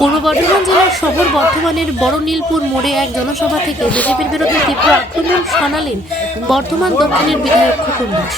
পূর্ব বর্ধমান জেলার শহর বর্ধমানের বড় নীলপুর মোড়ে এক জনসভা থেকে বিজেপির বিরুদ্ধে তীব্র আক্রমণ শানালেন বর্ধমান দক্ষিণের বিধায়ক খোকন দাস।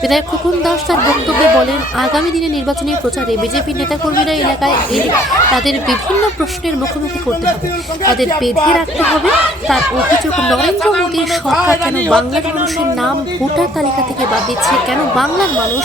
বিধায়ক খোকন দাস তার বক্তব্যে বলেন, আগামী দিনে নির্বাচনী প্রচারে বিজেপির নেতাকর্মীরা এলাকায় এলে তাদের বিভিন্ন প্রশ্নের মুখোমুখি করতে হবে, তাদের বেঁধে রাখতে হবে। তার অভিযোগ, নরেন্দ্র মোদীর সরকার কেন বাংলার মানুষের নাম ভোটার তালিকা থেকে বাদ দিচ্ছে, কেন বাংলার মানুষ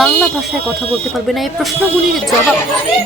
বাংলা ভাষায় কথা বলতে পারবে না, এই প্রশ্নগুলির জবাব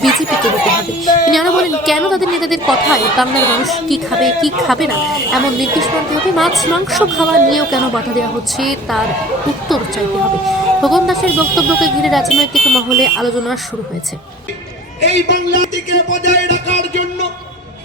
বিজেপিকে দিতে হবে। তিনি আরো বলেন, কেন তাদের নেতাদের কথায় বাংলার মানুষ কি খাবে কি খাবে না এমন নির্দেশ মানতে হবে, মাছ মাংস খাওয়া নিয়েও কেন বাধা দেওয়া হচ্ছে তার উত্তর চাইতে হবে। খোকন দাসের বক্তব্যকে ঘিরে রাজনৈতিক মহলে আলোচনা শুরু হয়েছে। এই বাংলাটিকে বজায় রাখার জন্য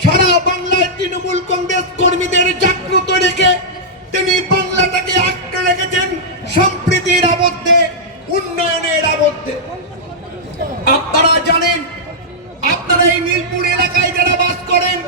সারা বাংলার তৃণমূল কংগ্রেস কর্মীদের জাগ্রত রেখে তিনি বাংলাটাকে আটকে রেখেছেন সম্প্রীতির আবদ্ধে, উন্নয়নের আবদ্ধে। আপনারা জানেন, আপনারা এই নীলপুর এলাকায় যারা বাস করেন,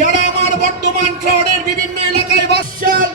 যারা আমার বর্ধমান শহরের বিভিন্ন এলাকায় বাসছেন,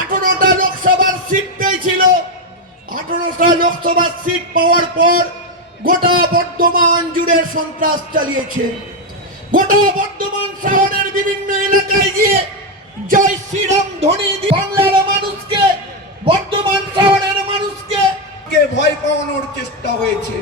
18টা লোকসভার সিট পেয়েছিল। 18টা লোকসভার সিট পাওয়ার পর গোটা বর্ধমান জুড়ে সন্ত্রাস চালিয়েছে। গোটা বর্ধমান শহরের বিভিন্ন এলাকায় গিয়ে জয় শ্রীরাম ধ্বনি দিয়ে বাংলার মানুষকে, বর্ধমান শহরের মানুষকে ভয় পাওয়ানোর চেষ্টা হয়েছে।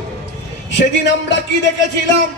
সেদিন আমরা কি দেখেছিলাম?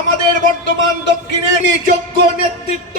আমাদের বর্ধমান দক্ষিণের যোগ্য নেতৃত্ব,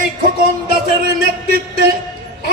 এই খোকন দাসের নেতৃত্বে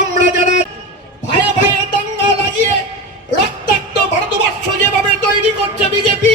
আমরা যারা ভয়ে ভয়ে দাঙ্গা লাগিয়ে রক্তাক্ত ভারতবর্ষ যেভাবে তৈরি করছে বিজেপি,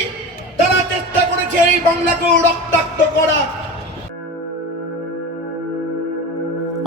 তারা চেষ্টা করেছে এই বাংলাকেও রক্তাক্ত করা।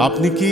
আপনি কি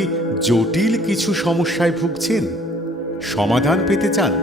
জটিল কিছু সমস্যায় ভুগছেন? সমাধান পেতে চান?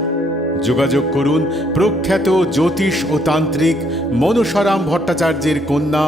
যোগাযোগ করুন প্রখ্যাত জ্যোতিষ ও তান্ত্রিক মনসারাম ভট্টাচার্যের কন্যা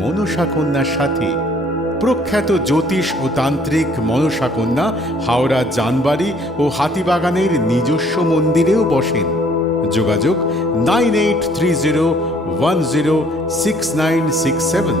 মনসা কন্যার সাথে। প্রখ্যাত জ্যোতিষ ও তান্ত্রিক মনসা কন্যা হাওড়া জানবাড়ি ও হাতিবাগানের নিজস্ব মন্দিরেও বসেন। যোগাযোগ 9830106967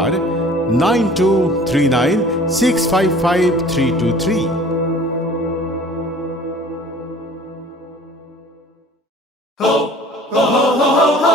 আর 9239655323।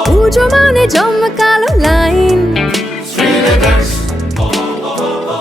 পুজো মানে জমকালো লাইন,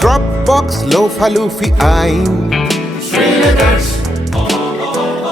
Dropbox লোফালুফি আইন,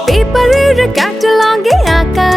পেপারের ক্যাটালগে আঁকা,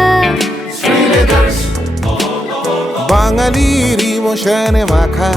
বাঙালির ইমোশনে মাখা।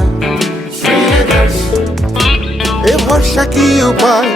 এ ভরসা কি উপায়,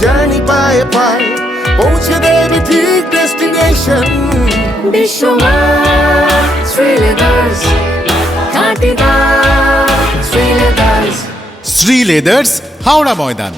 জার্নি পায়ে পায় পৌঁছে দেবে ঠিক ডেস্টিনেশন। বিশ্বমান শ্রীলেদার্স, খাঁটি দাম শ্রীলেদার্স। শ্রী লেদার্স, হাওড়া ময়দান।